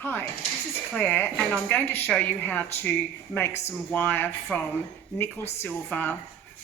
Hi, this is Claire and I'm going to show you how to make some wire from nickel silver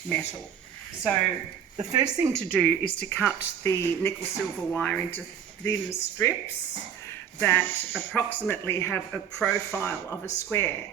metal. So the first thing to do is to cut the nickel silver wire into thin strips that approximately have a profile of a square.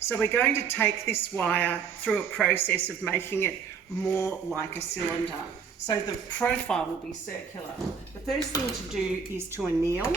So we're going to take this wire through a process of making it more like a cylinder. So the profile will be circular. The first thing to do is to anneal.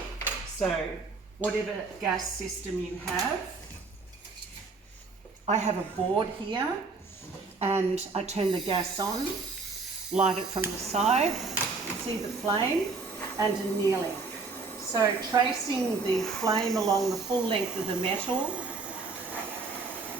So whatever gas system you have, I have a board here and I turn the gas on, light it from the side, see the flame and annealing. So tracing the flame along the full length of the metal.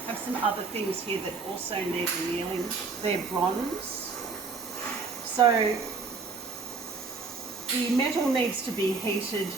I have some other things here that also need annealing. They're bronze. So the metal needs to be heated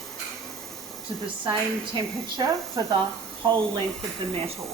to the same temperature for the whole length of the metal.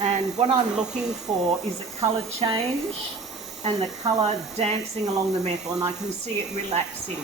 And what I'm looking for is a colour change and the colour dancing along the metal, and I can see it relaxing.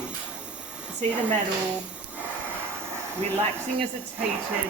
See the metal relaxing as it's heated.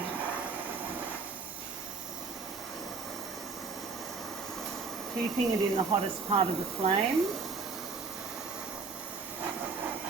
Keeping it in the hottest part of the flame.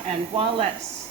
And while that's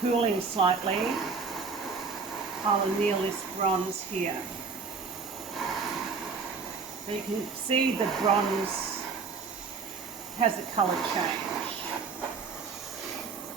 cooling slightly, I'll anneal this bronze here. So you can see the bronze has a colour change.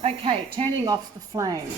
Okay, turning off the flame.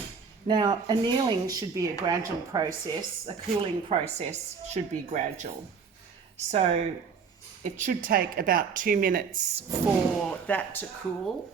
Now, annealing should be a gradual process. A cooling process should be gradual. So it should take about 2 minutes for that to cool,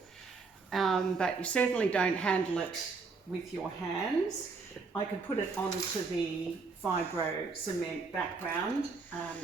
but you certainly don't handle it with your hands. I could put it onto the fibro cement background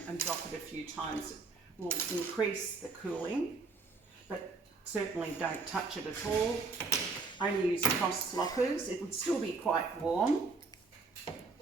and drop it a few times. It will increase the cooling, but certainly don't touch it at all. Only use cross lockers. It would still be quite warm,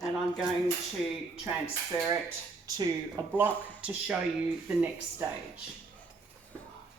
and I'm going to transfer it to a block to show you the next stage.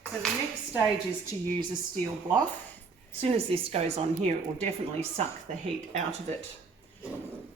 So the next stage is to use a steel block. As soon as this goes on here, it will definitely suck the heat out of it.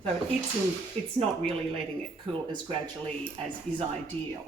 So it's not really letting it cool as gradually as is ideal.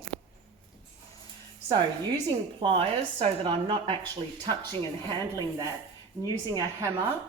So using pliers so that I'm not actually touching and handling that, and using a hammer,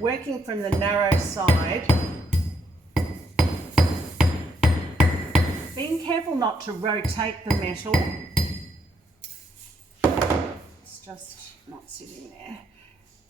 working from the narrow side, being careful not to rotate the metal. It's just not sitting there.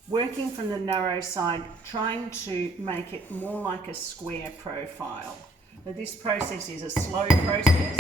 Working from the narrow side, trying to make it more like a square profile. Now, this process is a slow process.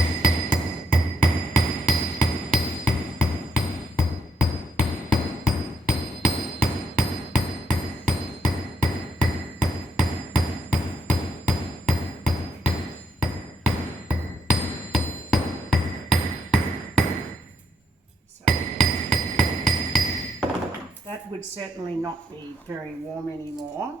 That would certainly not be very warm anymore.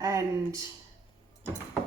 And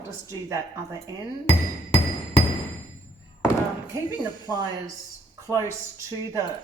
just do that other end. Keeping the pliers close to the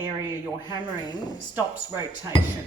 area you're hammering stops rotation.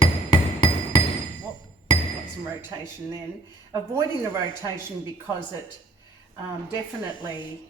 Whoop, got some rotation then. Avoiding the rotation because it definitely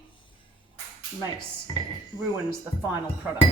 ruins the final product.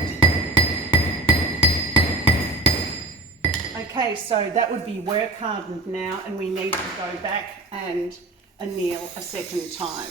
Okay, so that would be work hardened now, and we need to go back and anneal a second time.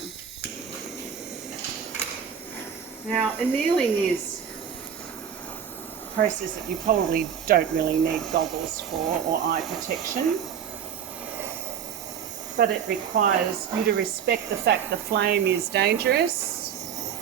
Now, annealing is a process that you probably don't really need goggles for or eye protection, but it requires you to respect the fact the flame is dangerous.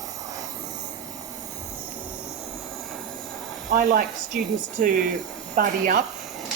I like students to buddy up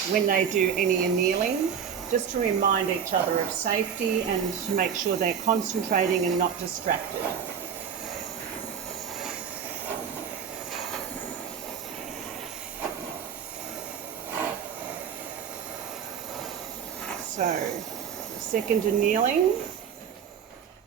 when they do any annealing, just to remind each other of safety and to make sure they're concentrating and not distracted. So, second annealing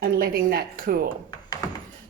and letting that cool.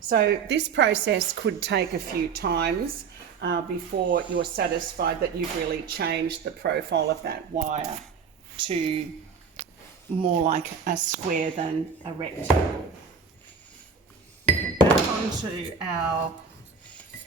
So this process could take a few times. before you're satisfied that you've really changed the profile of that wire to more like a square than a rectangle. Put that onto our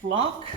block.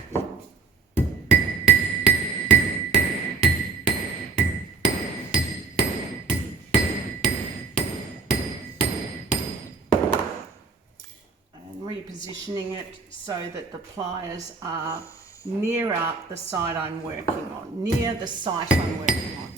Repositioning it so that the pliers are nearer the side I'm working on, near the site I'm working on.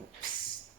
Oops.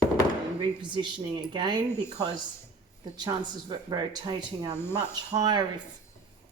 And repositioning again, because the chances of it rotating are much higher if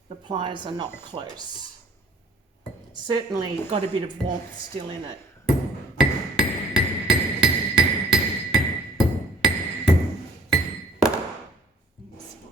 the pliers are not close. Certainly got a bit of warmth still in it.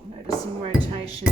Notice some rotation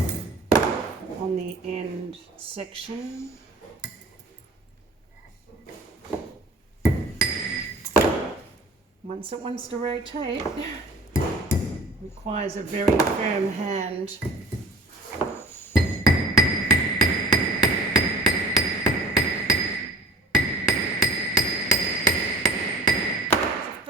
on the end section. Once it wants to rotate, requires a very firm hand.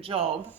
Job,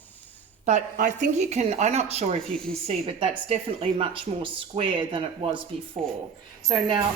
but I think you can, I'm not sure if you can see, but that's definitely much more square than it was before. So now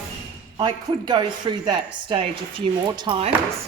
I could go through that stage a few more times.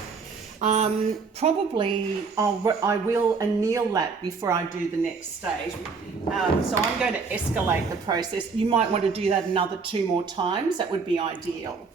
Probably I will anneal that before I do the next stage. So I'm going to escalate the process. You might want to do that another 2 more times. That would be ideal.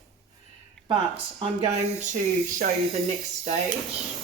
But I'm going to show you the next stage.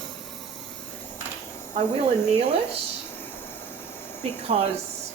I will anneal it because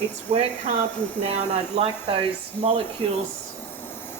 it's work hardened now, and I'd like those molecules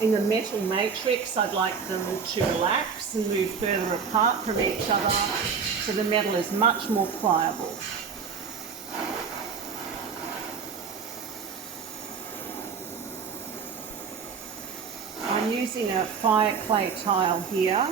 in the metal matrix, I'd like them to relax and move further apart from each other so the metal is much more pliable. I'm using a fire clay tile here,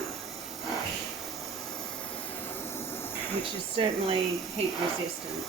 which is certainly heat resistant.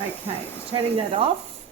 Okay, turning that off.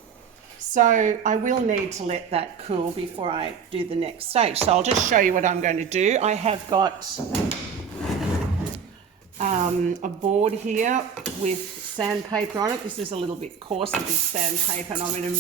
So I will need to let that cool before I do the next stage. So I'll just show you what I'm going to do. I have got a board here with sandpaper on it. This is a little bit coarser, this sandpaper, and I'm going to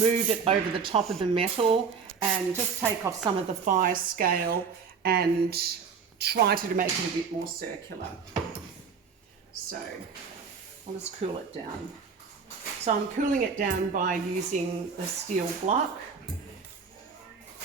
move it over the top of the metal and just take off some of the fire scale and try to make it a bit more circular. So I'll just cool it down. So I'm cooling it down by using a steel block.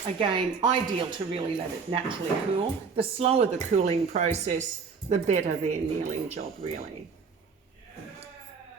Again, ideal to really let it naturally cool. The slower the cooling process, the better the annealing job really.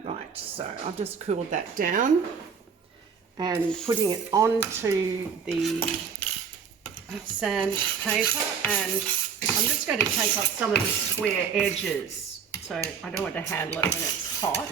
Right, so I've just cooled that down and putting it onto the sandpaper, and I'm just going to take off some of the square edges. So I don't want to handle it when it's hot.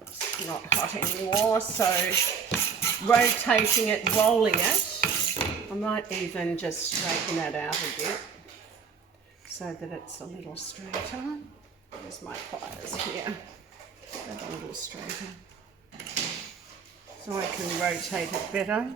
It's not hot anymore, so rotating it, rolling it. I might even just straighten that out a bit so that it's a little straighter. There's my pliers here. That's a little straighter. So I can rotate it better.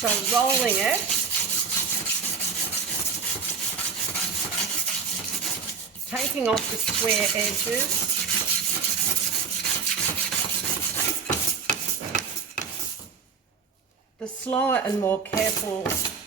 So rolling it, taking off the square edges. The slower and more careful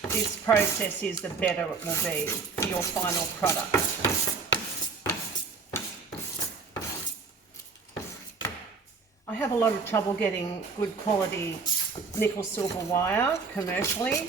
this process is, the better it will be for your final product. I have a lot of trouble getting good quality nickel silver wire commercially,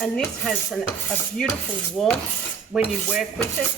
and this has a beautiful warmth when you work with it.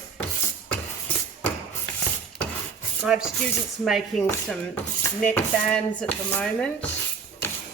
I have students making some neck bands at the moment,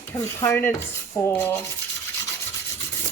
components for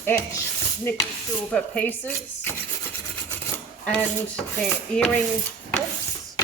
etched nickel silver pieces, and they're earring hooks.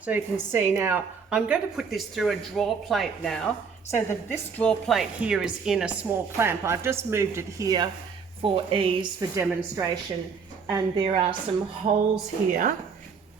So you can see now, I'm going to put this through a draw plate now, so that this draw plate here is in a small clamp. I've just moved it here for ease, for demonstration, and there are some holes here.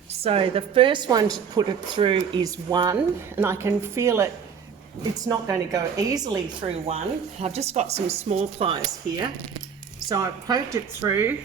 So the first one to put it through is 1, and I can feel it. It's not going to go easily through 1. I've just got some small pliers here. So I've poked it through,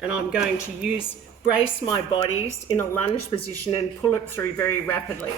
and I'm going to brace my bodies in a lunge position and pull it through very rapidly.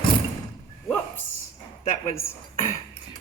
Whoops, that was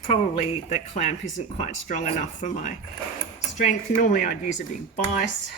probably, the clamp isn't quite strong enough for my strength. Normally I'd use a big vise.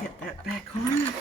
Get that back on.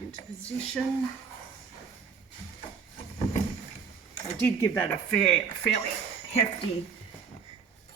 Into position. I did give that a fairly hefty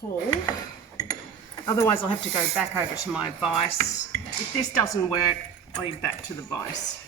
pull. Otherwise I'll have to go back over to my vise. If this doesn't work, I'll be back to the vise.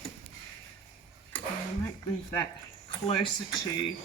I might move that closer to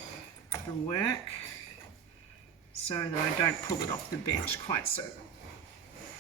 the work so that I don't pull it off the bench quite so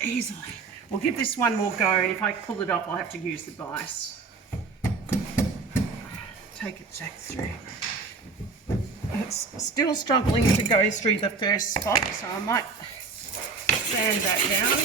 easily. We'll give this one more go, and if I pull it off, I'll have to use the vise. Take it back through. It's still struggling to go through the first spot, so I might sand that down.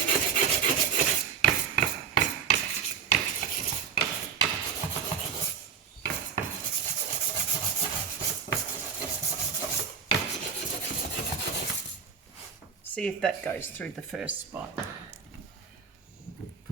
See if that goes through the first spot.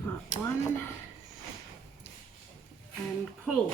Part 1. And pull.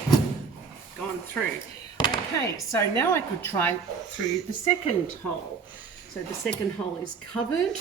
Gone through. Okay, so now I could try through the second hole. So the second hole is covered.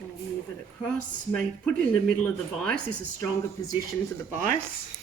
I'll move it across. Put it in the middle of the vise. This is a stronger position for the vise.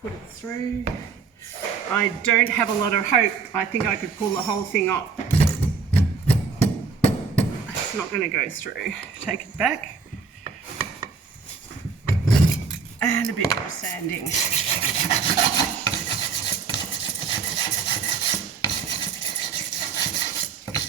Put it through. I don't have a lot of hope. I think I could pull the whole thing off. It's not going to go through. Take it back. And a bit more sanding.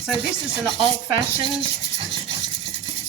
So this is an old-fashioned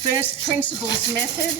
first principles method.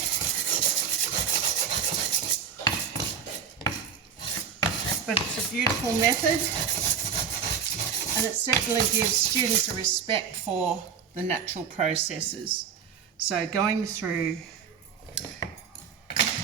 But it's a beautiful method, and it certainly gives students a respect for the natural processes. So going through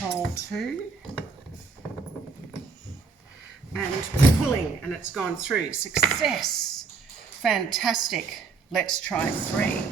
hole 2 and pulling, and it's gone through. Success! Fantastic. Let's try 3.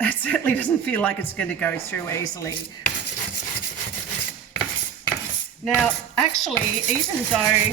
It certainly doesn't feel like it's going to go through easily. Now, actually, even though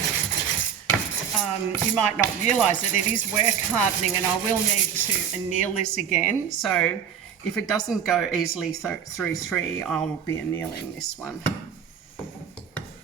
you might not realise it, it is work hardening, and I will need to anneal this again. So if it doesn't go easily through 3, I'll be annealing this one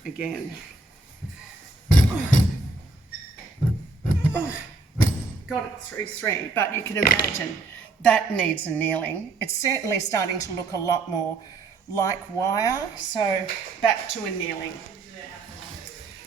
again. Got it through 3, but you can imagine that needs annealing. It's certainly starting to look a lot more like wire, so back to annealing.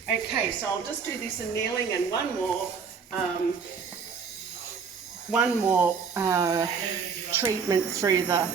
Okay, so I'll just do this annealing and one more treatment through the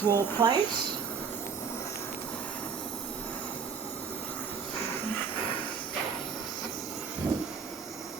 draw plate.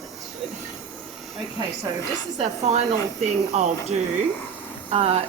That's good. Okay, so this is the final thing I'll do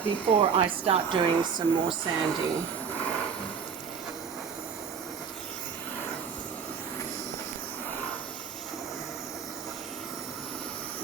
before I start doing some more sanding.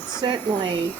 Certainly,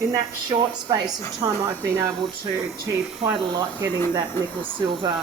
in that short space of time, I've been able to achieve quite a lot getting that nickel silver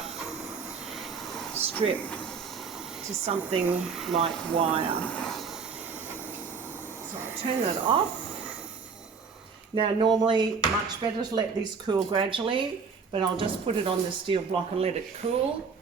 strip to something like wire. So I'll turn that off. Now, normally, much better to let this cool gradually, but I'll just put it on the steel block and let it cool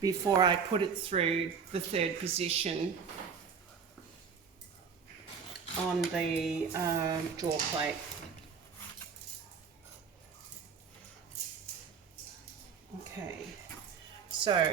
before I put it through the 3rd position on the draw plate. Okay, So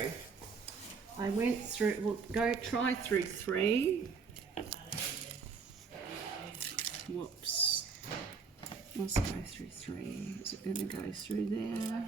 I went through, try through 3. Whoops. Let's go through 3. Is it going to go through there?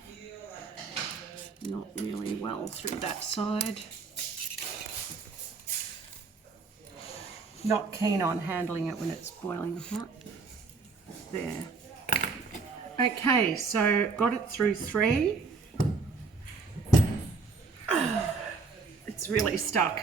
Not really well through that side. Not keen on handling it when it's boiling hot. There. Okay, so got it through 3. It's really stuck.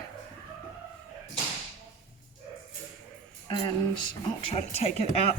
And I'll try to take it out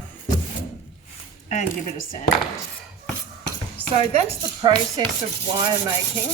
and give it a sandwich. So that's the process of wire making.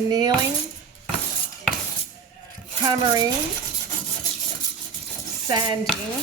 Annealing, hammering, sanding,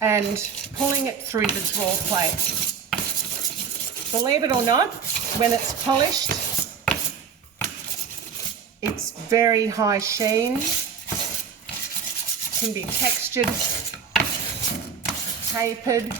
and pulling it through the draw plate. Believe it or not, when it's polished, it's very high sheen, can be textured, tapered,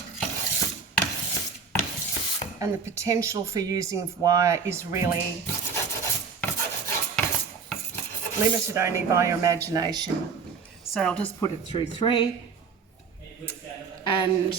and the potential for using wire is really limited only by your imagination. So I'll just put it through 3, and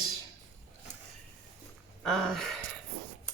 I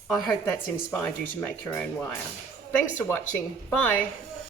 hope that's inspired you to make your own wire. Thanks for watching. Bye.